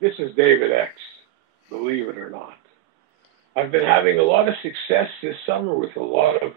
This is David X, believe it or not. I've been having a lot of success this summer with a lot of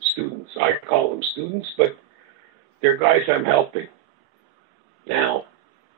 students. I call them students, but they're guys I'm helping. Now,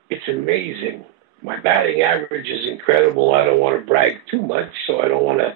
it's amazing. My batting average is incredible. I don't want to brag too much, so I don't want to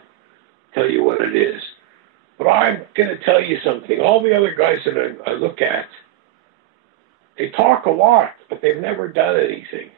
tell you what it is. But I'm going to tell you something. All the other guys that I look at, they talk a lot, but they've never done anything.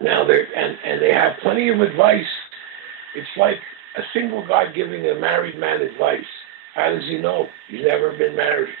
Now, they have plenty of advice. It's like a single guy giving a married man advice. How does he know? He's never been married.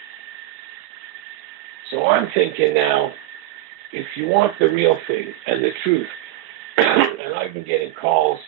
So I'm thinking now, if you want the real thing and the truth, and I've been getting calls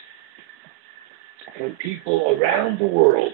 from people around the world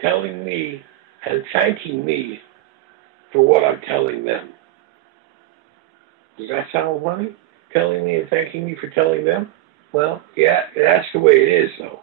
telling me and thanking me for what I'm telling them. Does that sound funny? Telling me and thanking me for telling them? Well, yeah, that's the way it is, though.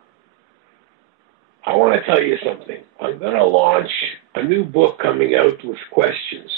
I want to tell you something. I'm going to launch a new book coming out with questions.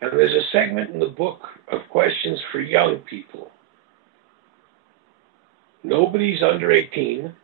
And there's a segment in the book of questions for young people. Nobody's under 18,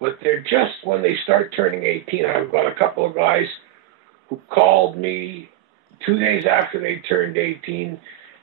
but they're just when they start turning 18. I've got a couple of guys who called me 2 days after they turned 18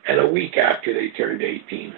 and a week after they turned 18.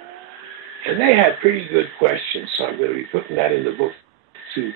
And they had pretty good questions, so I'm going to be putting that in the book too.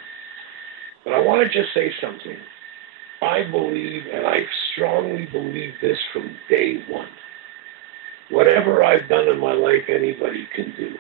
But I want to just say something. I believe, and I strongly believe this from day one. Whatever I've done in my life, anybody can do.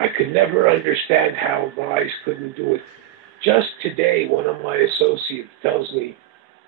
I could never understand how guys couldn't do it. Just today, one of my associates tells me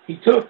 he took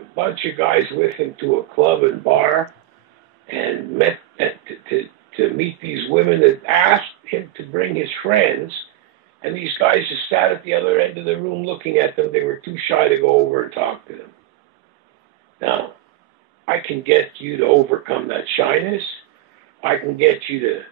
a bunch of guys with him to a club and bar and met to meet these women that asked him to bring his friends. And these guys just sat at the other end of the room looking at them. They were too shy to go over and talk to them. Now, I can get you to overcome that shyness. I can get you to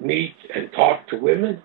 meet and talk to women.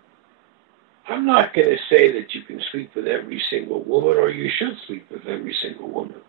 I'm not going to say that you can sleep with every single woman or you should sleep with every single woman.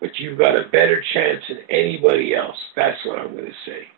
But you've got a better chance than anybody else. That's what I'm going to say.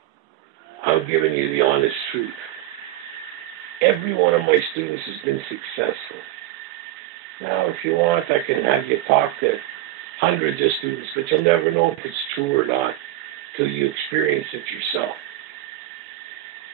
I'm giving you the honest truth. Every one of my students has been successful. Now, if you want, I can have you talk to hundreds of students, but you'll never know if it's true or not till you experience it yourself.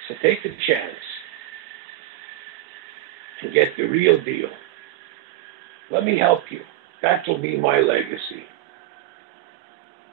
So take a chance and get the real deal. Let me help you. That will be my legacy.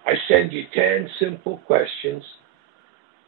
I send you 10 simple questions,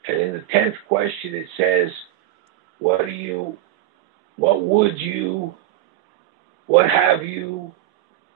and in the 10th question it says, what have you, what would you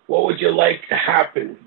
like to happen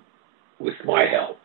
with my help?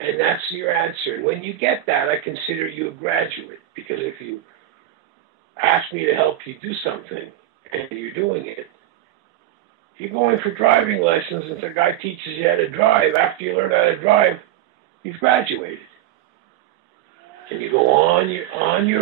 And that's your answer. And when you get that, I consider you a graduate, because if you ask me to help you do something and you're doing it, you're going for driving lessons and the guy teaches you how to drive. After you learn how to drive, you've graduated. And you go on your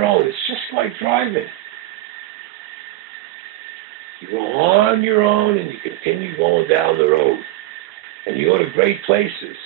own. It's just like driving. You go on your own and you continue going down the road. And you go to great places.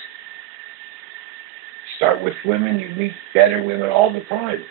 Start with women, you meet better women all the time.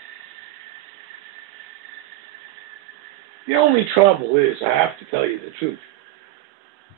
The only trouble is, I have to tell you the truth,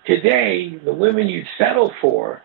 today, the women you'd settle for,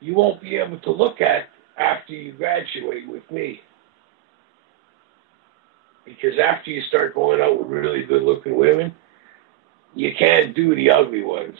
you won't be able to look at after you graduate with me. Because after you start going out with really good-looking women, you can't do the ugly ones.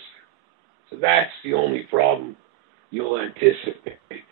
So that's the only problem you'll anticipate.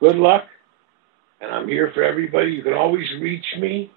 Good luck, and I'm here for everybody. You can always reach me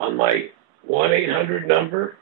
on my 1-800 number.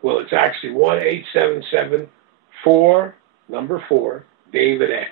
Well, it's actually 1-877-4, David X.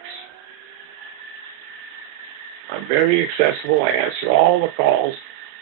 I'm very accessible. I answer all the calls,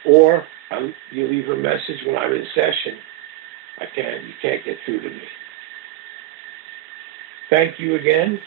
or you leave a message when I'm in session. You can't get through to me. Thank you again.